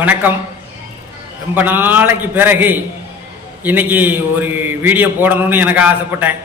வணக்கம். ரொம்ப நாளைக்கு பிறகு இன்றைக்கி ஒரு வீடியோ போடணும்னு எனக்கு ஆசைப்பட்டேன்.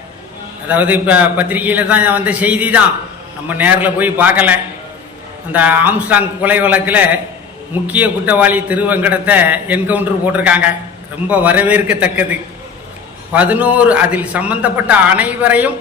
அதாவது இப்போ பத்திரிகையில் தான் வந்த செய்தி தான், நம்ம நேரில் போய் பார்க்கல. அந்த ஆம்ஸ்டாங் கொலை வழக்கில் முக்கிய குற்றவாளி திருவெங்கடத்தை என்கவுண்டர் போட்டிருக்காங்க. ரொம்ப வரவேற்கத்தக்கது. 11 அதில் சம்பந்தப்பட்ட அனைவரையும்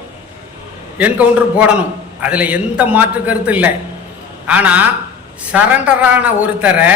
என்கவுண்டர் போடணும், அதில் எந்த மாற்று கருத்து இல்லை. ஆனால் சரண்டரான ஒருத்தரை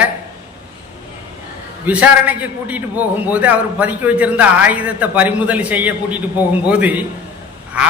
விசாரணைக்கு கூட்டிகிட்டு போகும்போது, அவர் பதுக்கி வச்சிருந்த ஆயுதத்தை பறிமுதல் செய்ய கூட்டிகிட்டு போகும்போது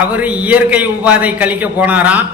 அவர் இயற்கை உபாதை கழிக்க போனாராம்.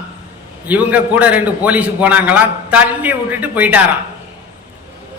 இவங்க கூட 2 போலீஸ் போனாங்களாம், தள்ளி விட்டுட்டு போயிட்டாராம்.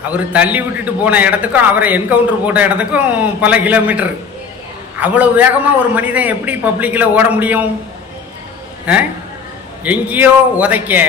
அவர் தள்ளி விட்டுட்டு போன இடத்துக்கும் அவரை என்கவுண்டர் போட்ட இடத்துக்கும் பல கிலோமீட்டர். அவ்வளோ வேகமாக ஒரு மனிதன் எப்படி பப்ளிக்கில் ஓட முடியும்? எங்கேயோ உதைக்க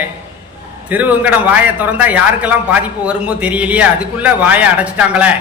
திருவெங்கடம் வாயை திறந்தா யாருக்கெல்லாம் பாதிப்பு வருமோ தெரியலையே, அதுக்குள்ளே வாயை அடைச்சிட்டாங்களே.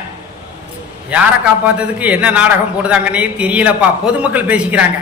யாரை காப்பாற்றுறதுக்கு என்ன நாடகம் போடுதாங்கன்னே தெரியலப்பா. பொதுமக்கள் பேசிக்கிறாங்க.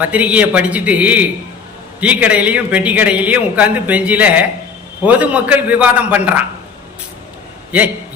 பத்திரிகையை படிச்சுட்டு டீ கடையிலையும் பெட்டி கடையிலையும் உட்காந்து பெஞ்சில் பொதுமக்கள் விவாதம் பண்ணுறான்.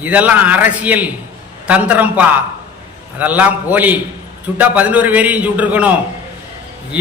இதெல்லாம் அரசியல் தந்திரம்ப்பா, அதெல்லாம் போலி. சுட்டா 11 பேரையும் சுட்டுருக்கணும்.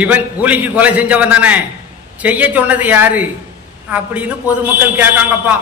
இவன் கூலிக்கு கொலை செஞ்சவன் தானே, செய்ய சொன்னது யாரு அப்படின்னு பொதுமக்கள் கேட்காங்கப்பா.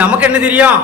நமக்கு என்ன தெரியும்?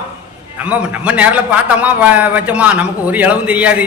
நம்ம நேரில் பார்த்தோமா வச்சோமா, நமக்கு ஒரு இளவும் தெரியாது.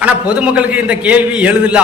ஆனால் பொதுமக்களுக்கு இந்த கேள்வி எழுதல.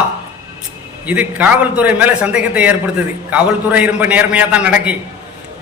இது காவல்துறை மேலே சந்தேகத்தை ஏற்படுத்துது. காவல்துறை ரொம்ப நேர்மையாக தான் நடக்கு.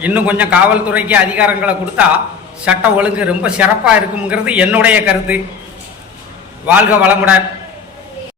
இன்னும் கொஞ்சம் காவல்துறைக்கு அதிகாரங்களை கொடுத்தா சட்டம் ஒழுங்கு ரொம்ப சிறப்பாக இருக்குங்கிறது என்னுடைய கருத்து. வாழ்க வளமுடன்.